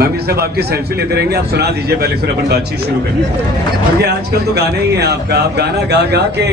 Ma'am ये सब आपकी सेल्फी लेते रहेंगे, आप सुना दीजिए पहले, फिर अपन बातचीत शुरू करें। क्योंकि आजकल तो गाना ही है आपका, आप गाना गा गा के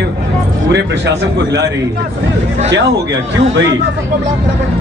पूरे प्रशासन को हिला रही है। क्या हो गया, क्यों भाई?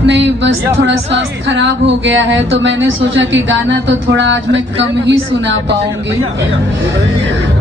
नहीं, बस थोड़ा स्वास्थ्य खराब हो गया है, तो मैंने सोचा कि गाना तो थोड़ा आज मैं कम ही सुना पाऊंगी।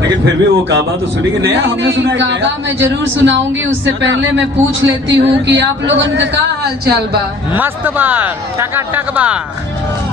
लेकिन फिर भी वो काबा तो सुनेंगे। नया हमने सुना है, काबा मैं जरूर सुनाऊंगी। उससे पहले मैं पूछ लेती हूँ कि आप लोगन का हाल चाल बा? मस्त बा, टकाटक बा,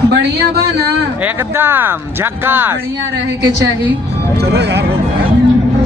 बढ़िया बा ना? एकदम झक्कास। बढ़िया रहे के चाहिए।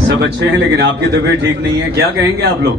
सब अच्छे हैं, लेकिन आपकी तबीयत ठीक नहीं है, क्या कहेंगे आप लोग?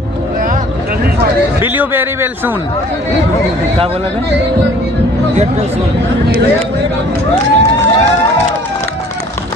Will you very well soon? क्या बोला था?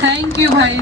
थैंक यू भाई,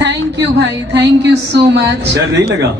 थैंक यू भाई, थैंक यू सो मच। डर नहीं लगा?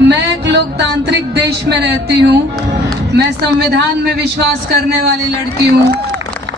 मैं एक लोकतांत्रिक देश में रहती हूँ। मैं संविधान में विश्वास करने वाली लड़की हूँ।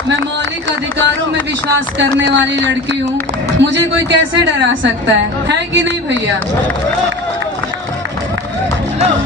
मैं मौलिक अधिकारों में विश्वास करने वाली लड़की हूँ। मुझे कोई कैसे डरा सकता है कि नहीं भैया?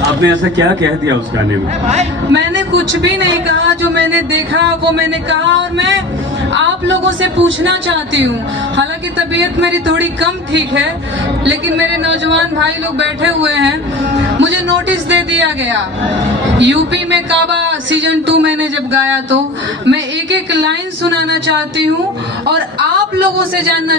आपने ऐसा क्या कह दिया उस गाने में? मैंने कुछ भी नहीं कहा, जो मैंने देखा वो मैंने कहा, और मैं आप लोगों से पूछना चाहती हूँ। हालांकि तबीयत मेरी थोड़ी कम ठीक है, लेकिन मेरे नौजवान भाई लोग बैठे हुए हैं। मुझे नोटिस दे दिया गया। यूपी में काबा सीजन 2 मैंने जब गाया तो मैं एक एक लाइन सुनाना चाहती हूँ, और आप लोगों से जानना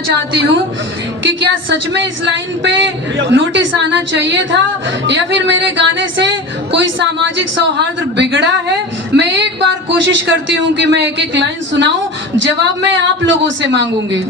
चाहती हूँ कि क्या सच में इस लाइन पे नोटिस आना चाहिए था, या फिर मेरे गाने से कोई सामाजिक सौहार्द बिगड़ा है। मैं एक बार कोशिश करती हूँ कि मैं एक एक लाइन सुनाऊं, जवाब मैं आप लोगों से मांगूंगी।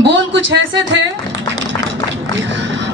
बोल कुछ ऐसे थे।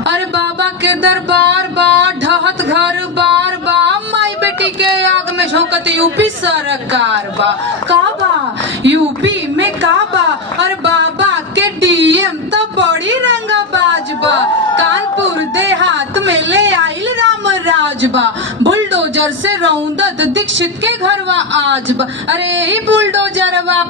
अरे बाबा के दरबार बा, ढहत घर बार बा, माई बेटी के आग में झोंकत यूपी सरकार बा। काबा यूपी में काबा, अरे बाबा के डीएम तो बड़ी रंगाबाज बा। कानपुर देहात में ले आइल राम राज बा। बुलडोजर से रौंदत दीक्षित के घरवा आज बा। अरे ही बुलडोजरवा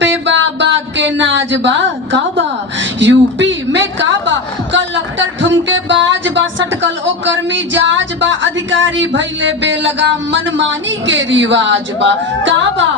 पे बाबा के नाज बा। काबा यूपी में काबा, कलेक्टर ठुमके बाज बा, सटकल ओ कर्मी जाज बा। अधिकारी भैले बेलगा मनमानी के रिवाज बा। काबा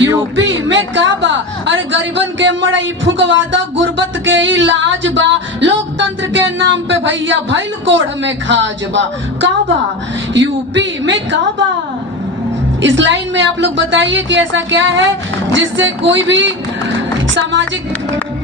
यूपी में काबा, अरे गरीबन के मड़ई फुकवा द, गुर्बत के इलाज बा। लोकतंत्र के नाम पे भैया भैल कोढ़ में खाज बा। काबा यूपी में काबा। इस लाइन में आप लोग बताइए कि ऐसा क्या है जिससे कोई भी सामाजिक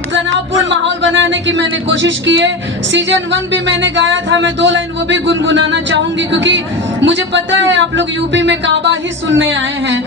तनावपूर्ण माहौल बनाने की मैंने कोशिश की है। सीजन 1 भी मैंने गाया था, मैं 2 लाइन वो भी गुनगुनाना चाहूंगी, क्योंकि मुझे पता है आप लोग यूपी में काबा ही सुनने आए हैं।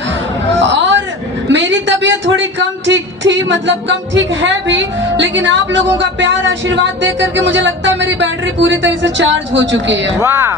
और मेरी तबीयत थोड़ी कम ठीक थी, मतलब कम ठीक है भी, लेकिन आप लोगों का प्यार आशीर्वाद देख करके मुझे लगता है मेरी बैटरी पूरी तरह से चार्ज हो चुकी है। वाह,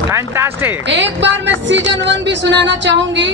फैंटास्टिक। एक बार मैं सीजन 1 भी सुनाना चाहूंगी।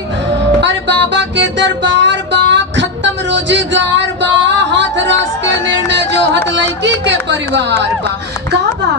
अरे बाबा के दरबार बा, खत्म रोजगार बा, हाथ रस के निर्णय जो हत लड़की के परिवार बा। काबा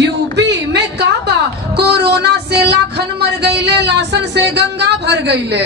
यूपी में काबा, कोरोना से लाखन मर गईले, लासन से गंगा भर गईले।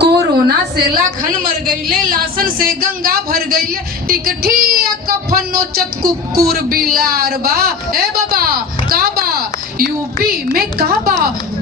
कोरोना से लाखन मर गईले, लासन से गंगा भर गईले। टिकठी कफन नोचत कुकुर बिलार बा। ए बाबा काबा यूपी में काबा,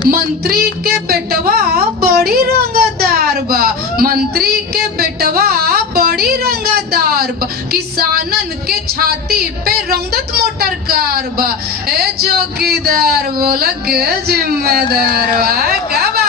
मंत्री के बेटवा बड़ी रंगदार बा। मंत्री के बेटवा बड़ी रंगदार बा। किसानन के छाती पे रंगत मोटर कार बा। ए चौकीदार बोला के जिम्मेदार बा। काबा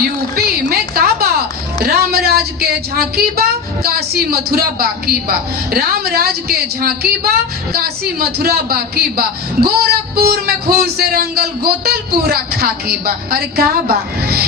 यूपी में काबा, रामराज के झांकी बा, काशी मथुरा बाकी बा। रामराज के झांकी बा, काशी मथुरा बाकी बा। गोरखपुर में खून से रंगल गोतल पूरा खाकी बा। अरे काबा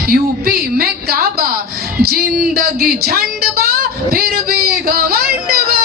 यूपी में काबा, जिंदगी झंड बा, फिर भी घमंड बा।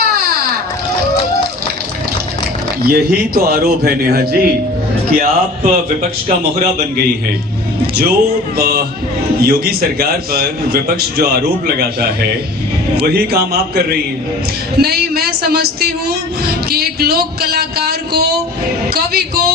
यही तो आरोप है नेहा जी कि आप विपक्ष का मोहरा बन गई हैं। जो योगी सरकार पर विपक्ष जो आरोप लगाता है वही काम आप कर रही हैं। नहीं, मैं समझती हूँ कि एक लोक कलाकार को, कवि को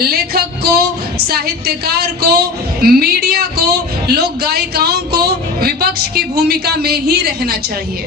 लेखक को, साहित्यकार को, मीडिया को, लोक गायिकाओं को विपक्ष की भूमिका में ही रहना चाहिए,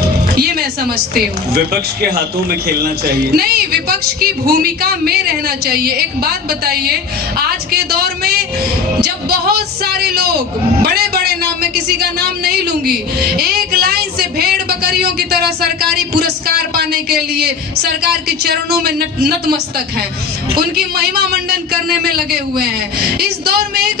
ये मैं समझती हूँ। विपक्ष के हाथों में खेलना चाहिए नहीं, विपक्ष की भूमिका में रहना चाहिए। एक बात बताइए, आज के दौर में जब बहुत सारे लोग, बड़े बड़े नाम, मैं किसी का नाम नहीं लूंगी, एक लाइन से भेड़ बकरियों की तरह सरकारी पुरस्कार पाने के लिए सरकार के चरणों में नतमस्तक हैं, उनकी महिमा मंडन करने में लगे हुए हैं। इस दौर में एक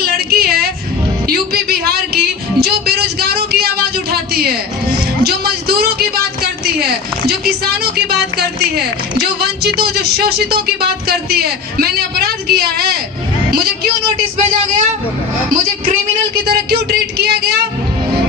लड़की है यूपी बिहार की, जो बेरोजगारों की आवाज उठाती है, जो मजदूरों की बात करती है, जो किसानों की बात करती है, जो वंचितों, जो शोषितों की बात करती है। मैंने अपराध किया है, मुझे क्यों नोटिस भेजा गया, मुझे क्रिमिनल की तरह क्यों ट्रीट किया गया,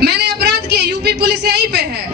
मैंने अपराध किया, यूपी पुलिस यहीं पे है।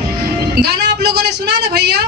गाना आप लोगों ने सुना ना भैया,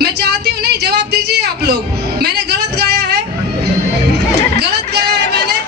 मैं चाहती हूँ, नहीं जवाब दीजिए आप लोग, मैंने गलत गाया है, गलत गाया है मैंने?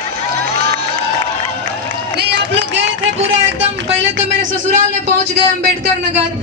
नहीं, आप लोग गए थे पूरा एकदम, पहले तो मेरे ससुराल में पहुंच गए अम्बेडकर नगर,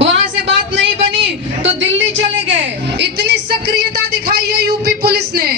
वहां से बात नहीं बनी तो दिल्ली चले गए। इतनी सक्रियता दिखाई है यूपी पुलिस ने,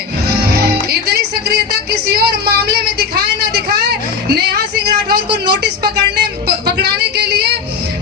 इतनी सक्रियता किसी और मामले में दिखाए ना दिखाए, नेहा सिंह राठौर को नोटिस पकड़ाने के लिए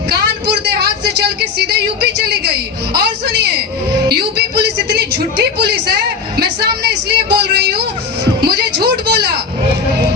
कानपुर देहात से चल के सीधे यूपी चली गई। और सुनिए, यूपी पुलिस इतनी झूठी पुलिस है, मैं सामने इसलिए बोल रही हूँ, मुझे झूठ बोला,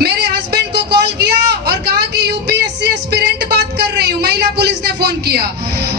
मेरे हस्बैंड को कॉल किया और कहा कि यूपीएससी एस्पिरेंट बात कर रही हूँ, महिला पुलिस ने फोन किया,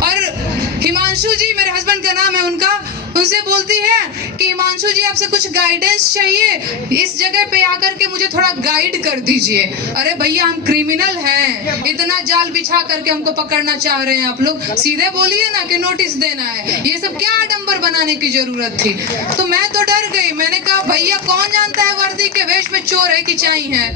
और हिमांशु जी, मेरे हस्बैंड का नाम है उनका, उनसे बोलती है कि हिमांशु जी आपसे कुछ गाइडेंस चाहिए, इस जगह पे आकर के मुझे थोड़ा गाइड कर दीजिए। अरे भैया, हम क्रिमिनल हैं, इतना जाल बिछा करके हमको पकड़ना चाह रहे हैं आप लोग, सीधे बोलिए ना कि नोटिस देना है, ये सब क्या आडंबर बनाने की जरूरत थी। तो मैं तो डर गई, मैंने कहा भैया कौन जानता है वर्दी के वेश में चोर है कि चाई है।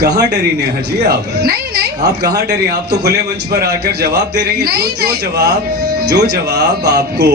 कहाँ डरी नेहा जी आप? नहीं नहीं, आप कहाँ डरी? आप तो खुले मंच पर आकर जवाब दे रही हैं। नहीं, जो जवाब आपको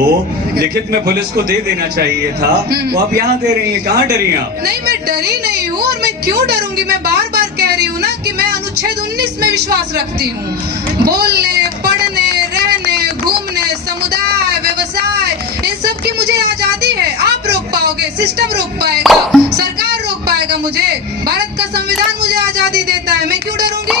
लिखित में पुलिस को दे देना चाहिए था, वो आप यहाँ दे रही हैं। कहाँ डरी आप? नहीं, मैं डरी नहीं हूँ, और मैं क्यों डरूंगी, मैं बार बार कह रही हूँ ना कि मैं अनुच्छेद 19 में विश्वास रखती हूँ। बोलने, पढ़ने, रहने, घूमने, समुदाय, व्यवसाय, इन सब की मुझे आजादी है। आप रोक पाओगे, सिस्टम रोक पाएगा, सरकार रोक पाएगा मुझे? भारत का संविधान मुझे आजादी देता है, मैं क्यों डरूंगी?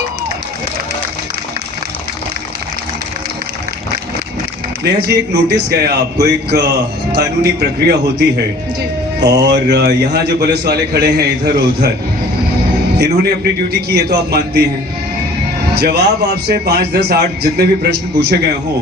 नेहा जी, एक नोटिस गया आपको, एक कानूनी प्रक्रिया होती है, और यहाँ जो पुलिस वाले खड़े हैं इधर उधर, इन्होंने अपनी ड्यूटी की है तो आप मानती हैं। जवाब आपसे 5, 10, 8 जितने भी प्रश्न पूछे गए हों,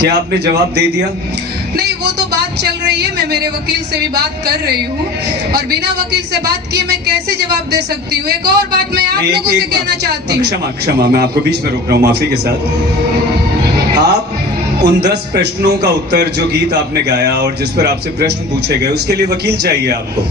क्या आपने जवाब दे दिया? नहीं, वो तो बात चल रही है, मैं मेरे वकील से भी बात कर रही हूँ, और बिना वकील से बात किए मैं कैसे जवाब दे सकती हूँ। एक और बात मैं आप लोगों से कहना चाहती हूँ। क्षमा, मैं आपको बीच में रोक रहा हूँ, माफी के साथ। आप उन 10 प्रश्नों का उत्तर, जो गीत आपने गाया और जिस पर आपसे प्रश्न पूछे गए, उसके लिए वकील चाहिए आपको,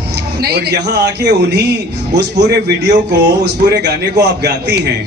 और यहाँ आके उन्हीं उस पूरे वीडियो को, उस पूरे गाने को आप गाती हैं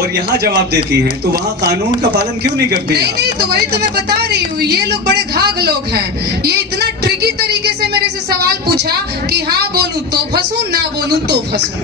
और यहाँ जवाब देती हैं, तो वहाँ कानून का पालन क्यों नहीं करती? नहीं, तो वही तो मैं बता रही हूँ, ये लोग बड़े घाघ लोग हैं। ये इतना ट्रिकी तरीके से मेरे से सवाल पूछा कि हाँ बोलूं तो फंसूं, ना बोलूं तो फंसूं।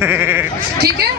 ठीक है,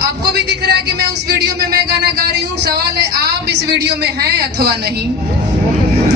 आपको भी दिख रहा है कि मैं उस वीडियो में मैं गाना गा रही हूँ। सवाल है, आप इस वीडियो में हैं अथवा नहीं?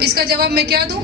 इसका जवाब मैं क्या दूं?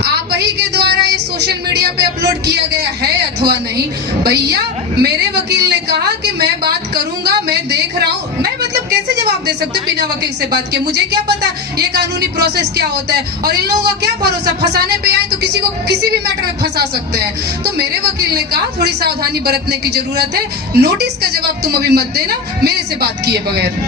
आप ही के द्वारा ये सोशल मीडिया पे अपलोड किया गया है अथवा नहीं? भैया, मेरे वकील ने कहा कि मैं बात करूंगा, मैं देख रहा हूँ। मैं मतलब कैसे जवाब दे सकती हूँ बिना वकील से बात किए? मुझे क्या पता ये कानूनी प्रोसेस क्या होता है, और इन लोगों का क्या भरोसा, फंसाने पे आए तो किसी को किसी भी मैटर में फंसा सकते हैं। तो मेरे वकील ने कहा थोड़ी सावधानी बरतने की जरूरत है, नोटिस का जवाब तुम अभी मत देना मेरे से बात किए बगैर।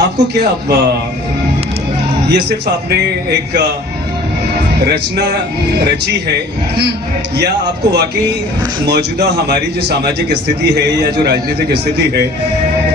आपको क्या ये सिर्फ आपने एक रचना रची है, या आपको वाकई मौजूदा हमारी जो सामाजिक स्थिति है या जो राजनीतिक स्थिति है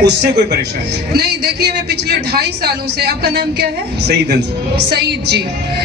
उससे कोई परेशानी? नहीं, देखिए, मैं पिछले 2.5 सालों से, आपका नाम क्या है? सईद अंसारी।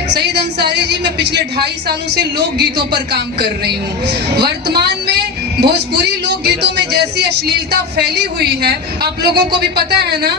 सईद अंसारी जी, मैं पिछले 2.5 सालों से लोक गीतों पर काम कर रही हूँ। वर्तमान में भोजपुरी लोक गीतों में जैसी अश्लीलता फैली हुई है, आप लोगों को भी पता है ना,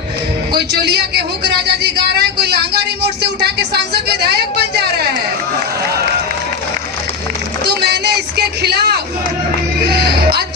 कोई चोलिया के हुक राजा जी गा रहा है, कोई लहंगा रिमोट से उठा के सांसद विधायक बन जा रहा है। तो मैंने इसके खिलाफ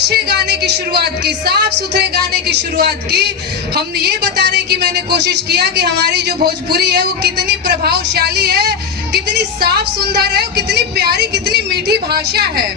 अच्छे गाने की शुरुआत की, साफ सुथरे गाने की शुरुआत की। हमने ये बताने की मैंने कोशिश किया कि हमारी जो भोजपुरी है वो कितनी प्रभावशाली है, कितनी साफ सुंदर है, कितनी प्यारी, कितनी मीठी भाषा है।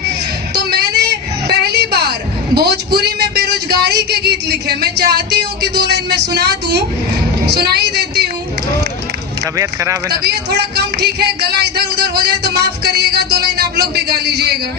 तो मैंने पहली बार भोजपुरी में बेरोजगारी के गीत लिखे। मैं चाहती हूँ कि 2 लाइन में सुना दूं, सुनाई देती हूँ। तबीयत खराब है ना? तबीयत थोड़ा कम ठीक है, गला इधर उधर हो जाए तो माफ करिएगा, 2 लाइन आप लोग भी गा लीजिएगा।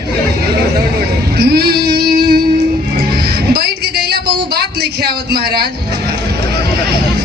बैठ के गैला बहु बात नहीं खियावत महाराज।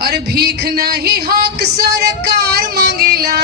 अरे भीख नहीं हक सरकार मांगिला,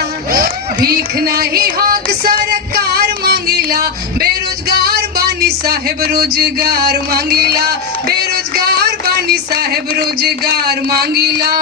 भीख नहीं हक सरकार मांगिला, बेरोजगार बानी साहेब रोजगार मांगिला, बेरोजगार बानी साहेब रोजगार मांगिला।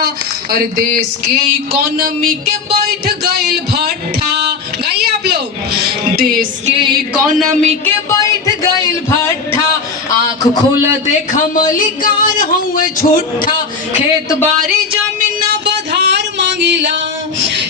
और देश के इकोनॉमी के बैठ गइल भट्ठा, गाइए आप लोग। देश के इकोनॉमी के बैठ गइल भट्ठा, आंख खोला देखा मलिकार हुए झूठा, खेत बारी जमीन ना बधार मांगिला,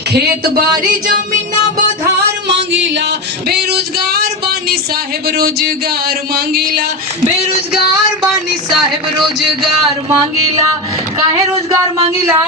खेत बारी जमीन ना बधार मांगिला, बेरोजगार बानी साहेब रोजगार मांगिला, बेरोजगार बानी साहेब रोजगार मांगिला। काहे रोजगार मांगिला?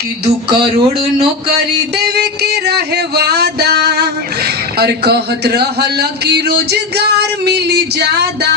कि 2 करोड़ नौकरी देवे के रहे वादा, और कहत रहल कि रोजगार मिली ज्यादा,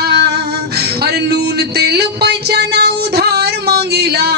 और नून तेल पैसा उधार मांगिला,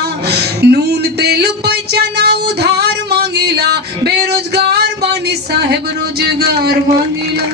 नून तेल पैसा उधार मांगिला, बेरोजगार बानी साहेब रोजगार मांगिला।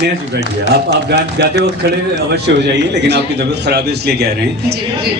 नेहा जी बैठिए, आप गाते वक्त खड़े अवश्य हो जाइए, लेकिन आपकी तबीयत खराब है इसलिए कह रहे हैं। जी जी।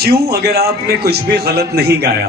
क्यों अगर आपने कुछ भी गलत नहीं गाया,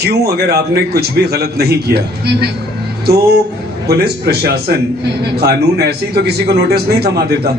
क्यों अगर आपने कुछ भी गलत नहीं किया, तो पुलिस प्रशासन कानून ऐसे ही तो किसी को नोटिस नहीं थमा देता?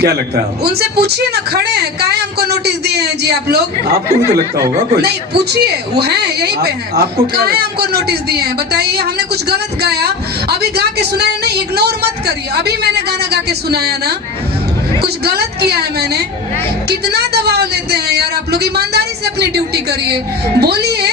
क्या लगता है? उनसे पूछिए ना, खड़े हैं, काहे हमको नोटिस दिए हैं जी आप लोग? आपको भी तो लगता होगा कुछ। नहीं, पूछिए, वो हैं यहीं पे हैं। आपको क्या काहे हमको नोटिस दिए हैं बताइए? हमने कुछ गलत गाया, अभी गा के सुनाया नहीं, इग्नोर मत करिए। अभी मैंने गाना गा के सुनाया ना, कुछ गलत किया है मैंने? कितना दबाव लेते हैं यार आप लोग, ईमानदारी से अपनी ड्यूटी करिए, बोलिए।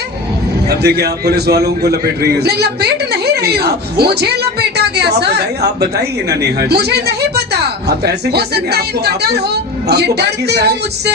अब देखिए आप पुलिस वालों को लपेट रही हैं। नहीं, लपेट नहीं रही हूँ, मुझे लपेटा गया सर। आप बताइए ना नेहा जी। मुझे नहीं पता, आप ऐसे हो कैसे? सकता है इनका डर हो, ये डरते हो मुझसे।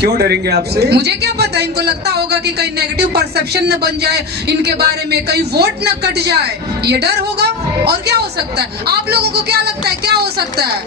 क्यों डरेंगे आपसे? मुझे क्या पता, इनको लगता होगा कि कहीं नेगेटिव परसेप्शन न बन जाए इनके बारे में, कहीं वोट न कट जाए, ये डर होगा। और क्या हो सकता है? आप लोगों को क्या लगता है क्या हो सकता है?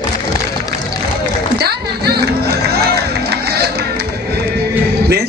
डर?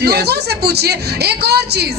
लोगों से पूछिए। एक और चीज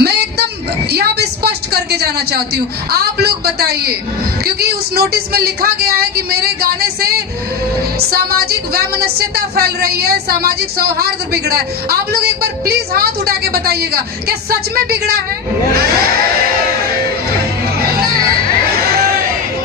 मैं एकदम यहाँ पे स्पष्ट करके जाना चाहती हूँ, आप लोग बताइए, क्योंकि उस नोटिस में लिखा गया है कि मेरे गाने से सामाजिक वैमनस्यता फैल रही है, सामाजिक सौहार्द बिगड़ा है। आप लोग एक बार प्लीज हाथ उठा के बताइएगा, क्या सच में बिगड़ा है?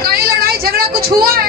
कहीं लड़ाई झगड़ा कुछ हुआ है?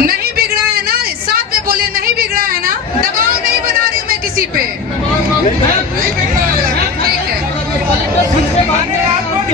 नहीं बिगड़ा है ना? साथ में बोलिए, नहीं बिगड़ा है ना? दबाव नहीं बना रही हूँ मैं किसी पे।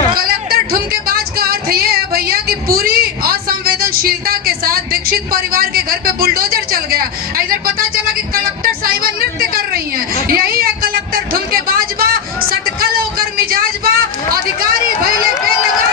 कलेक्टर ठुमकेबाज का अर्थ ये है भैया कि पूरी असंवेदनशीलता के साथ दीक्षित परिवार के घर पे बुलडोजर चल गया, इधर पता चला कि कलेक्टर साहिबा नृत्य कर रही हैं। यही है कलेक्टर ठुमकेबाज बा, सटकल होकर मिजाज बा, अधिकारी भैले पे लगा,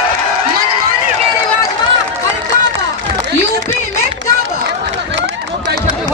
मनमानी के रिवाज बा, हल्का बा, यूपी में का बा।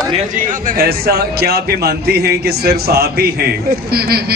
नेहा जी, ऐसा क्या आप ये मानती हैं कि सिर्फ आप ही हैं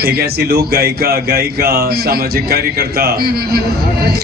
एक ऐसी लोक गायिका सामाजिक कार्यकर्ता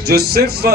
जो सिर्फ,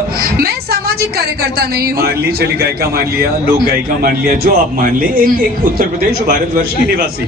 मैं सामाजिक कार्यकर्ता नहीं हूँ, मान ली चली गायिका मान लिया, लोक गायिका मान लिया, जो आप मान ले, एक उत्तर प्रदेश और भारतवर्ष की निवासी,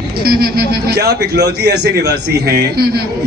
क्या आप इकलौती ऐसे निवासी हैं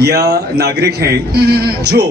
या नागरिक हैं जो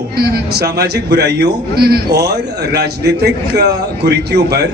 सामाजिक बुराइयों और राजनीतिक कुरीतियों पर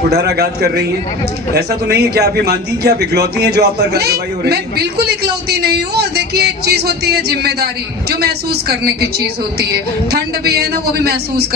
कुठाराघात कर रही हैं? ऐसा तो नहीं है कि आप ये मानती हैं कि आप इकलौती हैं जो आप पर कार्रवाई हो रही है? मैं बिल्कुल इकलौती नहीं हूँ। और देखिए, एक चीज होती है जिम्मेदारी, जो महसूस करने की चीज होती है। ठंड भी है ना, वो भी महसूस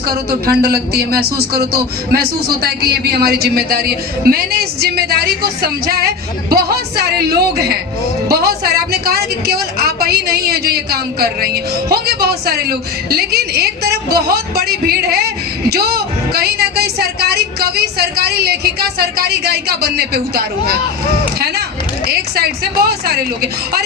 करो तो ठंड लगती है, महसूस करो तो महसूस होता है कि ये भी हमारी जिम्मेदारी है। मैंने इस जिम्मेदारी को समझा है। बहुत सारे लोग हैं, बहुत सारे, आपने कहा कि केवल आप ही नहीं है जो ये काम कर रही हैं, होंगे बहुत सारे लोग, लेकिन एक तरफ बहुत बड़ी भीड़ है जो कहीं ना कहीं सरकारी कवि, सरकारी लेखिका, सरकारी गायिका बनने पे उतारू है ना। एक साइड से बहुत सारे लोग हैं। और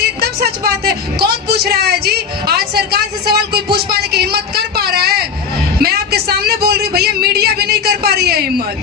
एकदम सच बात है, कौन पूछ रहा है जी? आज सरकार से सवाल कोई पूछ पाने की हिम्मत कर पा रहा है? मैं आपके सामने बोल रही हूँ भैया, मीडिया भी नहीं कर पा रही है हिम्मत,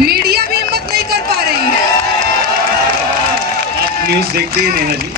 मीडिया भी हिम्मत नहीं कर पा रही है। आप न्यूज देखती है नेहा जी?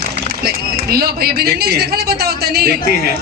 लो भैया, बिना न्यूज देखा नहीं पता होता नहीं। देखती हैं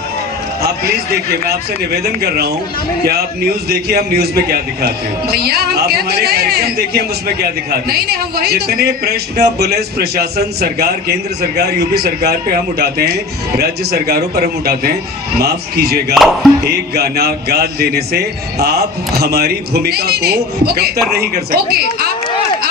आप? प्लीज देखिए, मैं आपसे निवेदन कर रहा हूँ कि आप न्यूज देखिए, हम न्यूज में क्या दिखाते हैं। भैया हम आप क्या तो हमारे रहे कार्यक्रम हैं। देखिए, हम उसमें क्या दिखाते हैं। नहीं हम वही तो। जितने प्रश्न पुलिस प्रशासन, सरकार, केंद्र सरकार, यूपी सरकार पे हम उठाते हैं, राज्य सरकारों पर हम उठाते हैं, माफ कीजिएगा, एक गाना गा देने से आप हमारी भूमिका को कमतर नहीं कर सकते। ओके,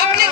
आपने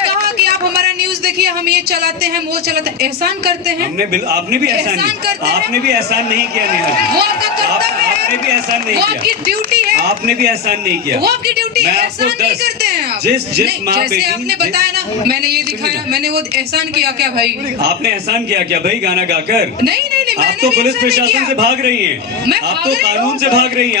कहा कि आप हमारा न्यूज देखिए, हम ये चलाते हैं, वो चलाते हैं, एहसान करते हैं। आपने भी एहसान आपने भी एहसान नहीं किया नेहा जी। वो आपका कर्तव्य है, आपने भी एहसान नहीं वो किया, आपकी ड्यूटी है। आपने भी एहसान नहीं किया, वो आपकी ड्यूटी है, एहसान नहीं करते हैं आप। जिस माँ जैसे बेटी, आपने बताया ना, मैंने ये दिखाया, मैंने वो एहसान किया क्या भाई? आपने एहसान किया क्या भाई गाना गाकर? नहीं आप तो पुलिस प्रशासन से भाग रही हैं, मैं आप तो कानून से भाग रही हैं,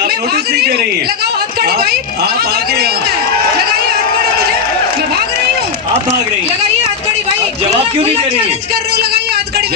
आप मैं नोटिस भाग नहीं दे रही हैं। लगाओ हथकड़ी भाई, आप आगे लगाइए हथकड़ी मुझे, मैं भाग रही हूँ। आप भाग रही हैं, लगाइए हथकड़ी भाई। जवाब क्यों नहीं दे रही हैं? चैलेंज कर रहे हो, लगाइए हथकड़ी।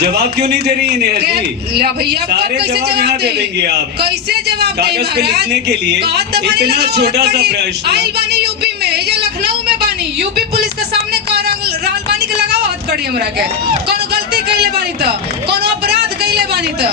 जवाब क्यों नहीं दे रही है नेहा जी? ला भैया, सारे कैसे जवाब यहाँ दे दें? देंगे आप। कैसे जवाब दें कागज पे महाराज? लिखने के लिए इतना छोटा सा प्रश्न। आइल बानी यूपी में, ये लखनऊ में बानी, यूपी पुलिस के सामने राल बानी के लगाओ हथकड़ी हमरा के। कोनो गलती कैले बानी तो, कोनो अपराध कैले बानी तो,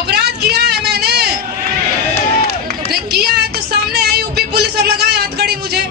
अपराध किया है मैंने, नहीं किया है तो सामने आई यूपी पुलिस और लगाए हथकड़ी मुझे।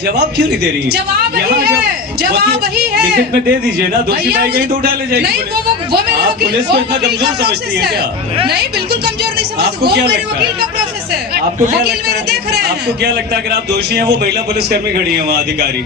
जवाब क्यों नहीं दे रही है? जवाब वही है, जवाब वही है। लिखित में दे दीजिए ना, दोषी पाई गई तो उठा ले जाएगी नहीं, पुलिस। वो मेरे आप वकील, पुलिस वो को इतना वकील कमजोर का समझती है प्रोसेस क्या? नहीं, बिल्कुल कमजोर नहीं समझती, आपको वो क्या मेरे लगता वकील है? का प्रोसेस है। आपको क्या वकील लगता मेरे देख रहे है? हैं। आपको क्या लगता है अगर आप दोषी हैं, वो महिला पुलिसकर्मी खड़ी है वहाँ अधिकारी,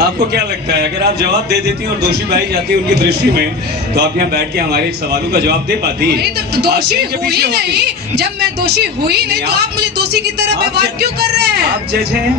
आपको क्या लगता है अगर आप जवाब दे देती हैं और दोषी पाई जाती है उनकी दृष्टि में, तो आप यहाँ बैठ के हमारे सवालों का जवाब दे पाती नहीं है? तो दोषी हुई नहीं, जब मैं दोषी हुई नहीं तो आप मुझे दोषी की तरह व्यवहार क्यों कर रहे हैं? आप जज हैं?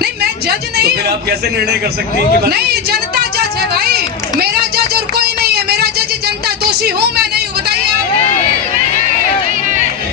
नहीं, मैं जज नहीं फिर हूँ। आप कैसे निर्णय कर सकती हैं कि नहीं, जनता जज है भाई, मेरा जज और कोई नहीं है, मेरा जज जनता। दोषी हूँ मैं नहीं हूँ, बताइए आप।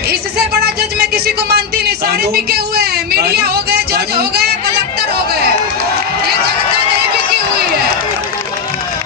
इससे बड़ा जज मैं किसी को मानती नहीं, सारे बिके हुए हैं, मीडिया हो गए, जज हो गए, कलेक्टर हो गए, ये जनता नहीं बिकी हुई है,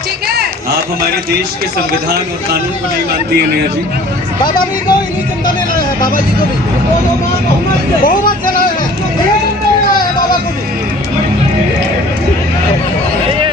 ठीक है? आप हमारे देश के संविधान और कानून को नहीं मानती है नेहा जी? बाबा भी को इन्हीं जनता ने लाया है, बाबा जी को भी बहुमत से लाया है, इन्हीं जनता ने लाया है बाबा को भी।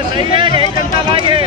सही है, यही जनता लाएगी,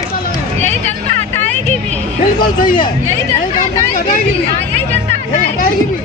यही जनता हटाएगी भी, बिल्कुल सही है, यही जनता हटाएगी भी, हाँ, यही जनता हटाएगी भी।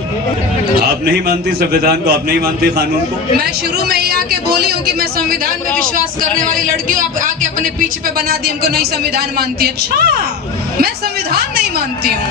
आप नहीं मानती संविधान को, आप नहीं मानती कानून को? मैं शुरू में ही आके बोली हूँ कि मैं संविधान में विश्वास करने वाली लड़की हूँ। आप आके अपने पीछे पे बना दी हमको नहीं संविधान मानती है। अच्छा, मैं संविधान नहीं मानती हूँ।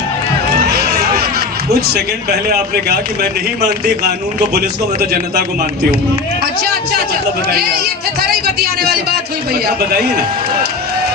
कुछ सेकंड पहले आपने कहा कि मैं नहीं मानती कानून को, पुलिस को, मैं तो जनता को मानती हूँ। अच्छा, मतलब बताइए। ये थरथराई बतियाने वाली बात हुई भैया। मतलब बताइए ना,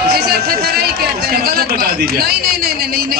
इसे थरथराई कहते हैं, इसका मतलब गलत बता बात। दीजिए। नहीं।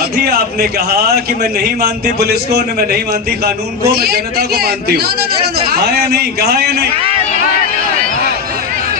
अभी आपने कहा कि मैं नहीं मानती पुलिस को, मैं नहीं मानती कानून को, मैं जनता को मानती हूँ। नो, कहा या नहीं, कहा या नहीं?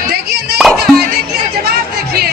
देखिए नहीं कहा है, देखिए जवाब देखिए।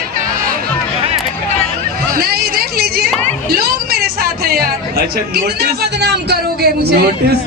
नहीं, देख लीजिए, लोग मेरे साथ हैं यार। अच्छा, कितना बदनाम करोगे मुझे?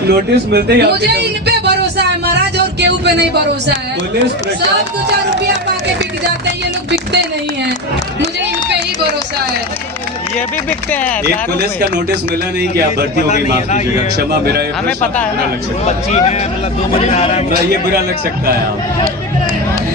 नोटिस मिलते ही मुझे इन पे भरोसा है महाराज, और केहू पे नहीं भरोसा है। पुलिस प्रशासन- 7-2 रुपया पाके बिक जाते हैं, ये लोग बिकते नहीं हैं। मुझे इन पे ही भरोसा है। ये भी बिकते हैं। एक पुलिस का नोटिस मिला नहीं कि आप भर्ती हो गई, माफ कीजिएगा, क्षमा, मेरा ये हमें प्रश्न पता है बुरा ना, लग सकता बच्ची है, मतलब 2 बजे आ रहा है। है। ये बुरा लग सकता है।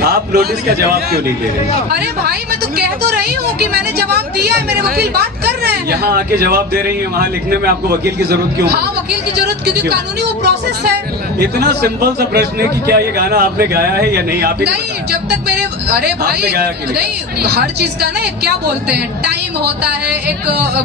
आप नोटिस का जवाब क्यों नहीं दे रहे? अरे भाई, मैं तो कह तो रही हूँ कि मैंने जवाब दिया है, मेरे वकील बात कर रहे हैं। यहाँ आके जवाब दे रही है, वहाँ लिखने में आपको वकील की जरूरत क्यों? हाँ, वकील की जरूरत, क्योंकि क्यों? कानूनी वो प्रोसेस है। इतना सिंपल सा प्रश्न है कि क्या ये गाना आपने गाया है या नहीं? आप ही नहीं, बताएं। जब तक मेरे, अरे भाई आपने गाया कि नहीं? नहीं, हर चीज का ना एक क्या बोलते हैं, टाइम होता है, एक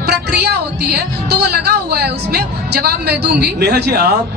प्रक्रिया होती है, तो वो लगा हुआ है, उसमें जवाब मैं दूंगी। नेहा जी, आप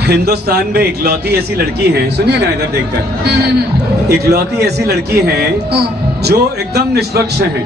हिंदुस्तान में इकलौती ऐसी लड़की हैं, सुनिए ना इधर देखकर, इकलौती ऐसी लड़की हैं जो एकदम निष्पक्ष हैं,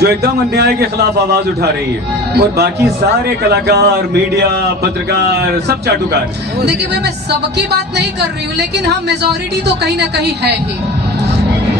जो एकदम अन्याय के खिलाफ आवाज उठा रही हैं, और बाकी सारे कलाकार, मीडिया, पत्रकार सब चाटुकार हैं। देखिए भाई, मैं सबकी बात नहीं कर रही हूँ, लेकिन हाँ, मेजोरिटी तो कहीं ना कहीं है ही।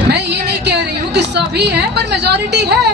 मैं ये नहीं कह रही हूँ कि सभी है, पर मेजोरिटी है।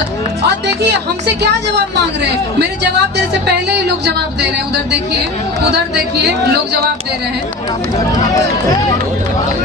और देखिए हमसे क्या जवाब मांग रहे हैं, मेरे जवाब देने से पहले ही लोग जवाब दे रहे हैं। उधर देखिए लोग जवाब दे रहे हैं।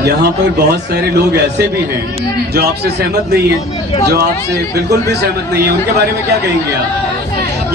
यहाँ पर बहुत सारे लोग ऐसे भी हैं जो आपसे सहमत नहीं है, जो आपसे बिल्कुल भी सहमत नहीं है, उनके बारे में क्या कहेंगे आप?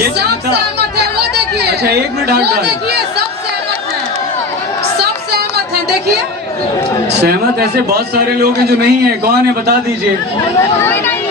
ये सब जनता सहमत है, वो देखिए। अच्छा, एक मिनट हाथ वो डालें। देखिए सब सहमत हैं, देखिए। सहमत ऐसे बहुत सारे लोग हैं जो नहीं है। कौन है बता दीजिए।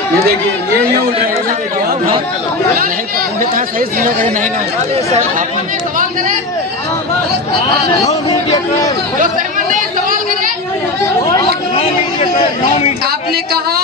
ये देखिए, ये उठ रहे हैं, ये देखिए आप। आपने कहा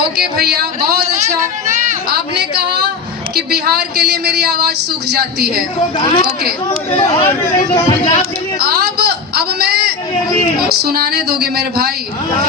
ओके भैया, बहुत अच्छा। आपने कहा कि बिहार के लिए मेरी आवाज सूख जाती है। ओके, अब मैं सुनाने दोगे मेरे भाई?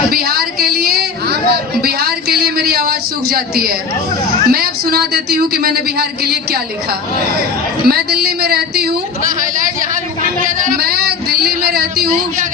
बिहार के लिए मेरी आवाज सूख जाती है। मैं अब सुना देती हूँ कि मैंने बिहार के लिए क्या लिखा। मैं दिल्ली में रहती हूँ,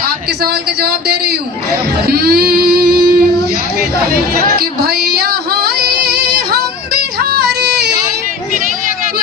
आपके सवाल का जवाब दे रही हूँ कि भैया हाय हम बिहारी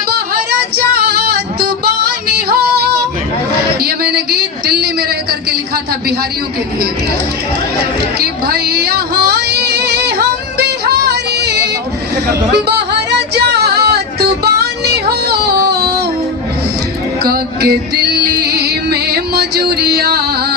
बहरा जात बानी हो। ये मैंने गीत दिल्ली में रह करके लिखा था बिहारियों के लिए कि भैया हाय हम बिहारी बहरा जात बानी हो। के दिल्ली में मजूरिया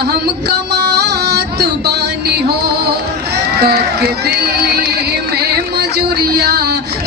हम कमात बानी हो। के दिल्ली में मजूरिया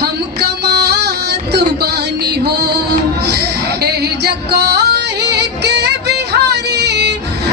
हम कमात बानी हो। एही जकाही के बिहारी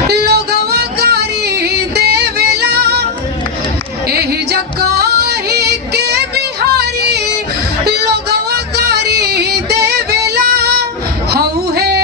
लोगवा गारी देवेला। एही जकाही के बिहारी लोगवा गारी देवेला। हौहे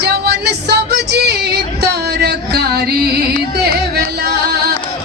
जवन सब्जी तरकारी देवेला।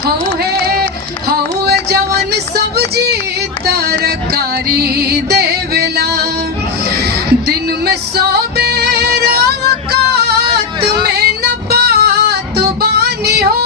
हौहे जवन सब्जी तरकारी देवेला। दिन में 100 बेर औकात में न बात बानी हो।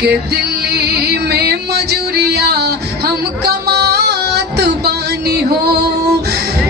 के दिल्ली में मजूरिया हम कमात बानी हो।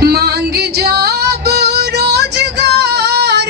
मांगी जब रोजगार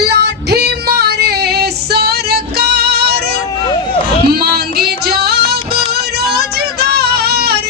लाठी मारे सरकार। मांगी जब रोजगार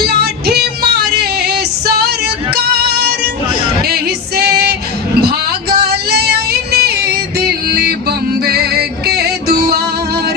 लाठी मारे सरकार। यही से भागल आईनी दिल्ली बम्बे के दुआर।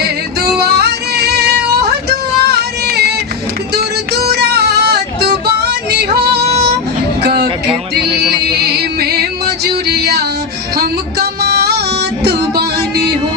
एह दुआरे ओह दुआरे दूर दूरात बानी हो। के दिल्ली में मजूरिया हम कमात बानी हो।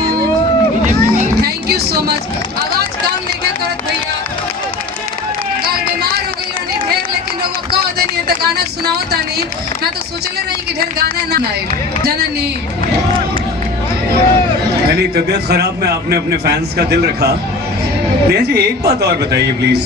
Thank you so much. आवाज काम नहीं क्या करत भैया, कल बीमार हो गई रहनी ढेर, लेकिन वो कह देनी तो गाना सुनाओ तानी। मैं तो सोचले रही कि ढेर गाना ना आए जननी। यानी तबीयत खराब में आपने अपने फैंस का दिल रखा। नेहा जी, एक बात और बताइए प्लीज।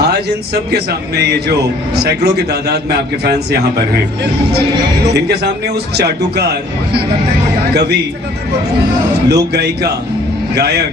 आज इन सब के सामने ये जो सैकड़ों की तादाद में आपके फैंस यहाँ पर हैं, इनके सामने उस चाटुकार, कवि, लोक गायिका, गायक,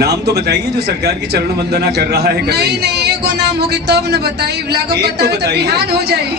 नाम तो बताइए जो सरकार की चरण वंदना कर रहा है, कर रही है। नहीं एगो नाम होगी तब न बताई। लागो एक तो बताओ तो बताइए। बिहान हो जाई।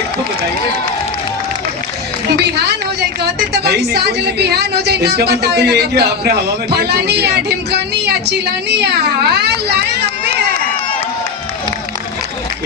एक तो बताइए। बिहान हो जाए कहते तब नहीं, नहीं, साँझ कोई ले नहीं। बिहान हो जाए। इसका नाम मतलब बताओ तो ये है लगा कि तो। आपने हवा में तीर छोड़ फलानी दिया। या ढिमकानी या चिलानी या लाइन लंबी है।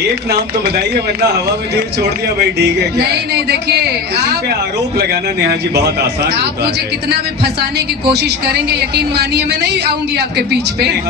एक नाम तो बताइए, वरना हवा में तीर छोड़ दिया भाई, ठीक है क्या? नहीं देखिए, किसी पे आरोप लगाना नेहा जी बहुत आसान आप होता मुझे है। कितना भी फंसाने की कोशिश करेंगे, यकीन मानिए मैं नहीं आऊंगी आपके बीच पे। नहीं,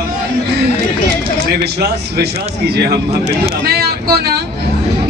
नहीं, विश्वास कीजिए, हम बिल्कुल मैं आपको ना,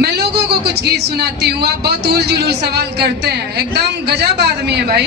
मैं लोगों को कुछ गीत सुनाती हूँ, आप बहुत उल जुलूल सवाल करते हैं। एकदम गजब आदमी है भाई।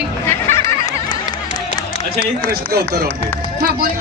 अच्छा, एक प्रश्न का उत्तर और दे। हाँ बोलिए।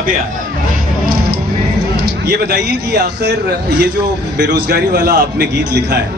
अभी ये बताइए कि आखिर ये जो बेरोजगारी वाला आपने गीत लिखा है,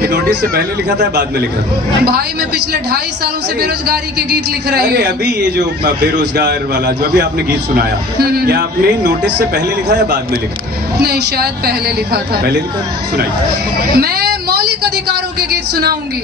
ये नोटिस से पहले लिखा था या बाद में लिखा था? भाई मैं पिछले 2.5 सालों से बेरोजगारी के गीत लिख रही अरे हूँ। अभी ये जो बेरोजगार वाला जो अभी आपने गीत सुनाया, ये आपने नोटिस से पहले लिखा या बाद में लिखा? नहीं, शायद पहले लिखा था। पहले लिखा, सुनाइए। मैं मौलिक मौलिक अधिकारों के गीत सुनाऊंगी।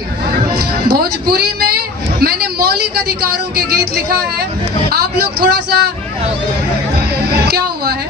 भोजपुरी में मैंने मौलिक अधिकारों के गीत लिखा है। आप लोग थोड़ा सा, क्या हुआ है?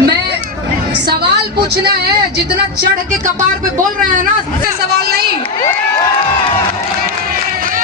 मैं सवाल पूछना है, जितना चढ़ के कपार पे बोल रहे हैं ना, उससे सवाल नहीं।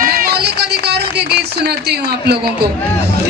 मैं मौलिक अधिकारों के गीत सुनाती हूँ आप लोगों को।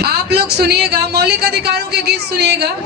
आप लोग सुनिएगा, मौलिक अधिकारों के गीत सुनिएगा।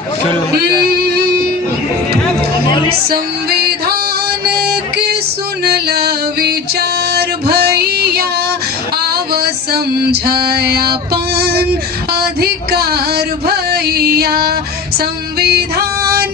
संविधान के सुनला विचार भैया, आव समझायापन अधिकार भैया। संविधान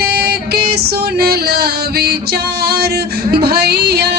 के सुनला विचार भैया,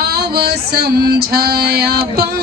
आव समझायापन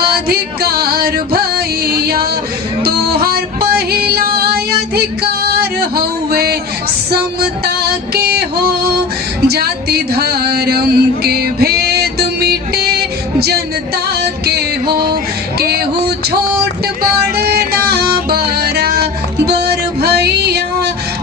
अधिकार भैया। तोहर पहिला अधिकार हउवे समता के हो, जाति धर्म के भेद मिटे जनता के हो। केहू छोट बड़ ना बराबर भैया,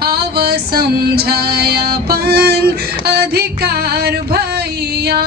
आव समझायापन अधिकार भैया।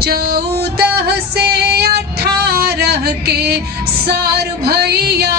14 से 18 के सार भैया,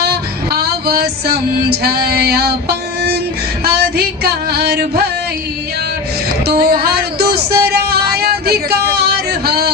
आव समझायापन अधिकार भैया। तोहर दूसरा अधिकार है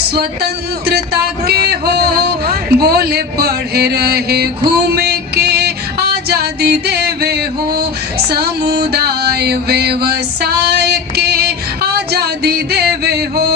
स्वतंत्रता के हो, बोले पढ़े रहे घूमे के आजादी देवे हो। समुदाय व्यवसाय के आजादी देवे हो।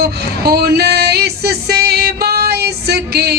19 से 22 के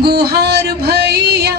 गुहार भैया,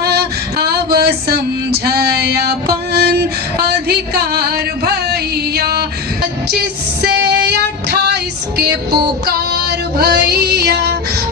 आव समझायापन अधिकार भैया। 25 से 28 के पुकार भैया,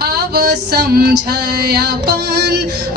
आव समझायापन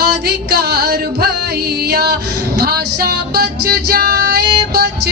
अधिकार भैया। भाषा बच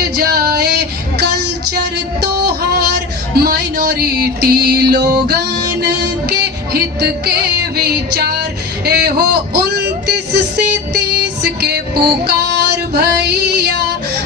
जाए कल्चर तोहार, माइनॉरिटी लोगन के हित के विचार। एहो 29 से 30 के पुकार भैया,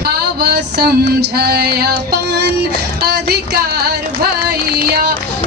आव समझायापन अधिकार भैया।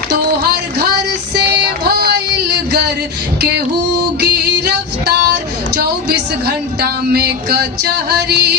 तोहर घर से भइल घर केहू गिरफ्तार, 24 घंटा में कचहरी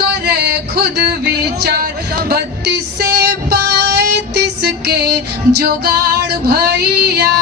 करे खुद विचार। 32 से 35 के जुगाड़ भैया,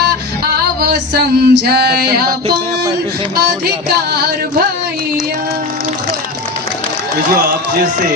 आव समझायापन अधिकार भैया। ये जो आप जैसे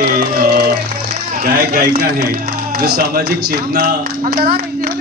गायक गायिका हैं जो सामाजिक चेतना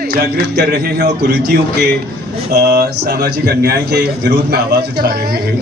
जागृत कर रहे हैं और कुरीतियों के सामाजिक अन्याय के विरोध में आवाज उठा रहे हैं,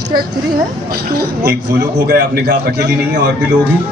एक वो लोग हो गए, आपने कहा आप अकेली नहीं है, और भी लोग हैं।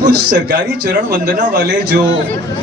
कुछ सरकारी चरण वंदना वाले जो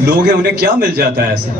लोग हैं उन्हें क्या मिल जाता है ऐसा?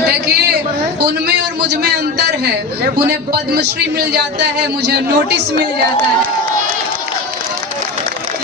देखिए, उनमें और मुझ में अंतर है। उन्हें पद्मश्री मिल जाता है, मुझे नोटिस मिल जाता है।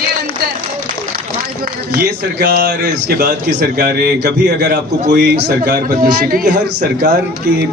ये अंतर। ये सरकार, इसके बाद की सरकारें, कभी अगर आपको कोई सरकार पद्मश्री, क्योंकि हर सरकार के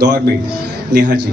दौर में नेहा जी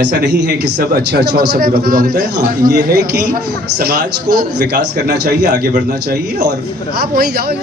ऐसा नहीं है कि सब अच्छा और सब बुरा होता है। हाँ, ये है कि समाज को विकास करना चाहिए, आगे बढ़ना चाहिए और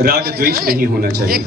राग द्वेष नहीं होना चाहिए।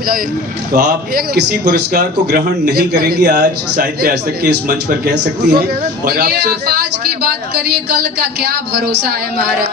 तो आप किसी पुरस्कार को ग्रहण नहीं करेंगी, आज साहित्य आज तक के इस मंच पर कह सकती हैं। और आप आज की बात करिए, कल का क्या भरोसा है महाराज?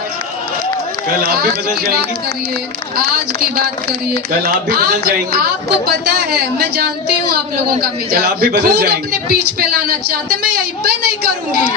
कल आप भी बदल जाएंगी। करिए, आज की बात करिए, कल आप भी बदल जाएंगी। आपको पता है, मैं जानती हूँ आप लोगों का मिजाज। आप भी बदल जाएंगी। अपने पीछ पे लाना चाहते, मैं यहीं पे नहीं करूंगी।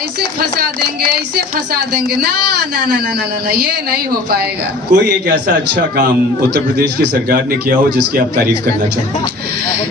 ऐसे फंसा देंगे, ऐसे फंसा देंगे, ना ना ना ना ना ना ना, ये नहीं हो पाएगा। कोई एक ऐसा अच्छा काम उत्तर प्रदेश की सरकार ने किया हो जिसकी आप तारीफ करना चाहते?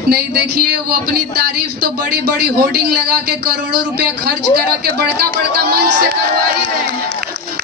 नहीं, देखिए, वो अपनी तारीफ तो बड़ी बड़ी होर्डिंग लगा के करोड़ों रुपया खर्च करा के बड़का बड़का मंच से करवा ही रहे हैं।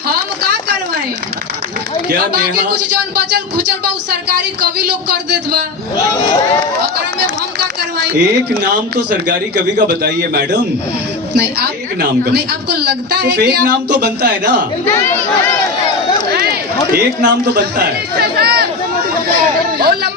हम का करवाएं? क्या बाकी कुछ जौन बचल खुचल बा सरकारी कवि लोग कर देत बा, ओकरा में हम का करवाएं? एक नाम तो सरकारी कवि का बताइए मैडम। नहीं, आप एक नाम का नहीं, आपको लगता है तो एक नाम तो बनता है ना, एक नाम तो बनता है।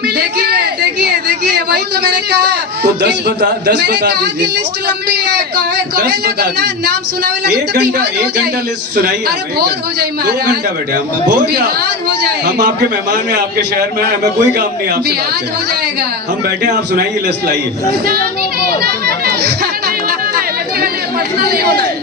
देखिए देखिए देखिए वही तो मैंने कहा। तो 10 बता मैंने कहा कि दीजिए। लिस्ट लंबी है, कहे 10 बता ना दीजिए। नाम सुनावे लगे एक तो घंटा बिहान हो जाए। लिस्ट सुनाइए। अरे हमें, भोर एक हो जाए घंटा। महाराज। 2 घंटा बैठे हम, भोर क्या? बिहान हो जाए। हम आपके मेहमान हैं, आपके शहर में हैं, हमें कोई काम नहीं आपसे बात बिहान हो है। जाएगा। हम बैठे हैं, आप सुनाइए, लिस्ट लाइए।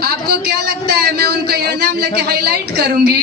आपको क्या लगता है मैं उनको यह नाम लेके हाईलाइट करूंगी?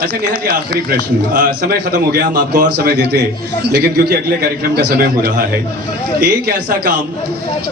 अच्छा नेहा जी, आखिरी प्रश्न। समय खत्म हो गया, हम आपको और समय देते हैं, लेकिन क्योंकि अगले कार्यक्रम का समय हो रहा है, एक ऐसा काम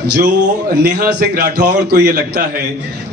जो नेहा सिंह राठौड़ को ये लगता है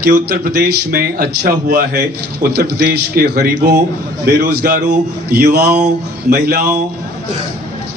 कि उत्तर प्रदेश में अच्छा हुआ है, उत्तर प्रदेश के गरीबों, बेरोजगारों, युवाओं, महिलाओं,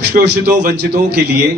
शोषितों, वंचितों के लिए,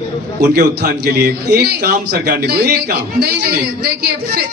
उनके उत्थान के लिए एक नहीं, काम सरकार ने नहीं, एक काम नहीं देखिए फिर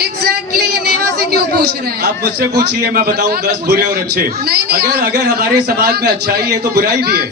एग्जैक्टली ये नेहा से क्यों पूछ रहे हैं? आप मुझसे पूछिए, मैं बताऊं 10 बुरे और अच्छे। नहीं, अगर आप- अगर हमारे समाज में अच्छाई है तो बुराई भी है,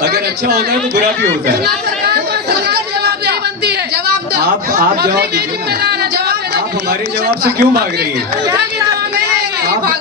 अगर अच्छा होता है तो बुरा भी होता है। जवाब दो। आप जवाब दीजिए ना। आप हमारे जवाब से क्यों भाग रही हैं?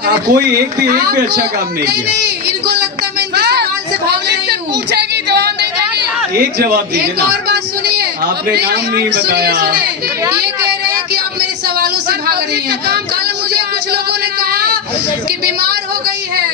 आप कोई एक भी अच्छा काम नहीं किया। नहीं, इनको लगता है मैं इनके सवाल से भाग रही हूँ। पूछेगी जवाब नहीं देगी। एक जवाब दीजिए एक ना। और बात सुनिए। आपने नाम नहीं बताया। सुनिए, ये कह रहे हैं कि आप मेरे सवालों से भाग रही हैं। कल मुझे कुछ लोगों ने कहा कि बीमार हो गई है,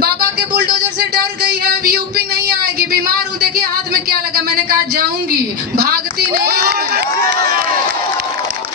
बाबा के बुलडोजर से डर गई है, अब यूपी नहीं आएगी, बीमार हूँ, देखिए हाथ में क्या लगा। मैंने कहा जाऊंगी, भागती नहीं हूँ।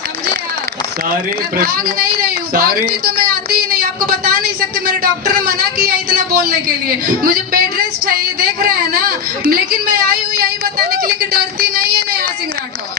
समझे आप? सारे मैं भाग प्रश्न नहीं रही हूँ, सारे भागती तो मैं आती ही नहीं, आपको बता नहीं सकते। मेरे डॉक्टर ने मना किया इतना बोलने के लिए, मुझे बेड रेस्ट है, ये देख रहे हैं ना। लेकिन मैं आई हूँ यही बताने के लिए कि डरती नहीं है नेहा सिंह राठौर।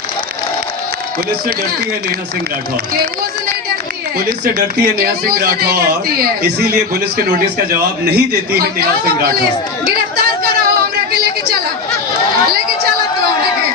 पुलिस से डरती है नेहा सिंह राठौर। केहुओं से नहीं डरती है। पुलिस से डरती है नेहा सिंह केहुओं से नहीं डरती है। राठौर, इसीलिए पुलिस के नोटिस का जवाब नहीं देती है नेहा सिंह राठौर। पुलिस गिरफ्तार कराओ, हमरा के लेके चला तो हमरा के।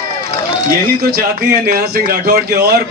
यही तो चाहती है नेहा सिंह राठौर की और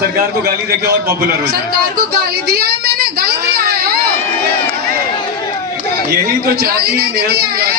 सरकार को गाली देके और पॉपुलर हो जाए। सरकार को गाली दिया है मैंने, गाली दिया है। यही तो चाहती गाली है नहीं नेहा दिया सिंह राठौर।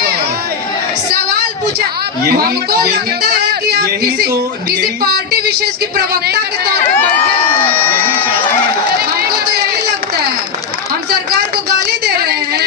है। सवाल पूछा। यही- हमको यही- लगता है कि आप यही किसी तो- पार्टी विशेष की प्रवक्ता के तौर पे बैठे हैं। यही चाहती है। हमको तो यही लगता है, हम सरकार को गाली दे रहे हैं।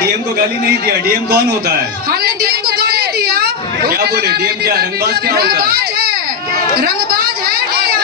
डीएम को गाली नहीं दिया। डीएम कौन होता है? हमने डीएम को गाली दिया। क्या बोले? डीएम क्या रंगबाज क्या होता है? रंगबाज है, रंगबाज है डीएम।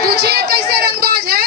पूछिए कैसे रंगबाज है।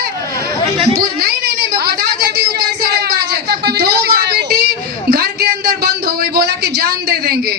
नहीं मैं बता देती हूँ कैसे रंगबाज है। 2 माँ बेटी घर के अंदर बंद हो गई, बोला कि जान दे देंगे।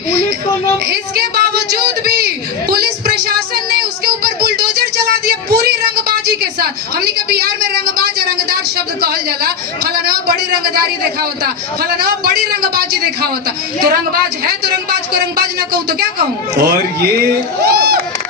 इसके बावजूद भी पुलिस प्रशासन ने उसके ऊपर बुलडोजर चला दिया पूरी रंगबाजी के साथ। हमने कहा बिहार में रंगबाज रंगदार शब्द कहल जाला, फलाना बड़ी रंगदारी देखा होता, फलाना बड़ी रंगबाजी देखा होता। तो रंगबाज है तो रंगबाज को रंगबाज न कहूँ तो क्या कहूँ?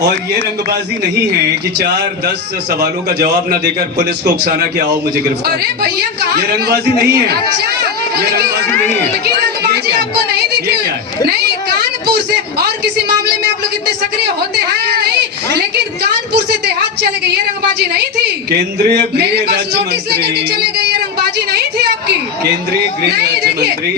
और ये रंगबाजी नहीं है कि 4-10 सवालों का जवाब ना देकर पुलिस को उकसाना कि आओ मुझे गिरफ्तार। अरे भैया कहाँ? ये रंगबाजी नहीं है। अच्छा, ये रंगबाजी नहीं है। लेकिन रंगबाजी ये क्या है? आपको नहीं दिखी? ये क्या है? नहीं, कानपुर से और किसी मामले में आप लोग इतने सक्रिय होते हैं या नहीं, लेकिन कानपुर से देहात चले गए, ये रंगबाजी नहीं थी। केंद्रीय मेरे गृह पास राज्य नोटिस लेकर के मंत्री, चले गए, ये रंगबाजी नहीं थी आपकी। केंद्रीय गृह नहीं, राज्य देखिए मंत्री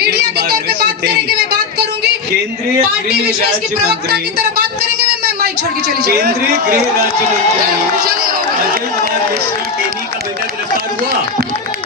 मीडिया के तौर पे बात करेंगे, मैं बात करूंगी। केंद्रीय पार्टी गृह विशेष की राज्य प्रवक्ता मंत्री, की तरह बात करेंगे, मैं माइक छोड़ के चली जाऊंगी। केंद्रीय गृह राज्य मंत्री चलिए होगा। अजय कुमार मिश्रा टेनी का बेटा गिरफ्तार हुआ,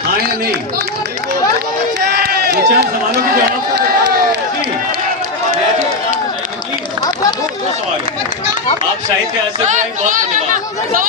हाँ या नहीं? 2-4 सवालों के जवाब तो दें। जी, प्लीज, 2 सवाल। आप साहित्य आसिफ भाई, बहुत धन्यवाद।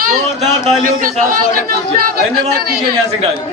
जोरदार तालियों के साथ स्वागत कीजिए। धन्यवाद कीजिए नेहा सिंह राठौर।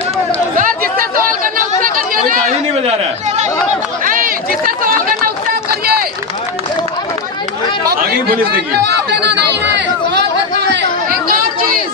सर जिससे सवाल करना उससे करिए कोई ना। ताली नहीं बजा रहा है। नहीं, जिससे सवाल करना उससे आप करिए। आगे पुलिस देखिए। जवाब देना नहीं है, सवाल करना है। एक और चीज,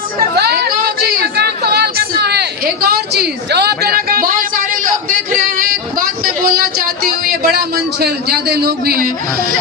एक और चीज, काम सवाल करना है। एक और चीज, जवाब देना काम बहुत सारे लोग देख रहे हैं। एक बात मैं बोलना चाहती हूँ, ये बड़ा मंच है, ज्यादा लोग भी हैं।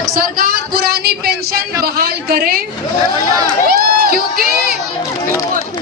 सरकार पुरानी पेंशन बहाल करे, क्योंकि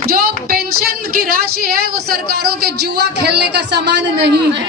जो पेंशन की राशि है वो सरकारों के जुआ खेलने का सामान नहीं है,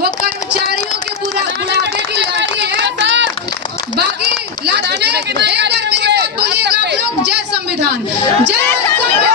वो कर्मचारियों के बुढ़ापे की लाठी है। बाकी लाठी नहीं, एक बार मेरे साथ बोलिएगा आप लोग, जय संविधान, जय संविधान,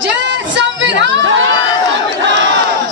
जय संविधान,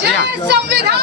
जय संविधान।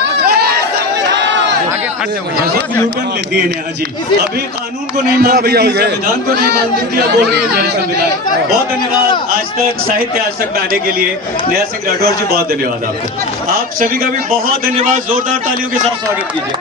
यूटर्न लेती है नेहा जी। अभी कानून को नहीं मानती थी, संविधान को नहीं मानती थी, अब बोल रही है जय संविधान। बहुत धन्यवाद आज तक साहित्य आज तक में आने के लिए नेहा सिंह राठौर जी, बहुत धन्यवाद आपको। आप सभी का भी बहुत धन्यवाद, जोरदार तालियों के साथ स्वागत कीजिए।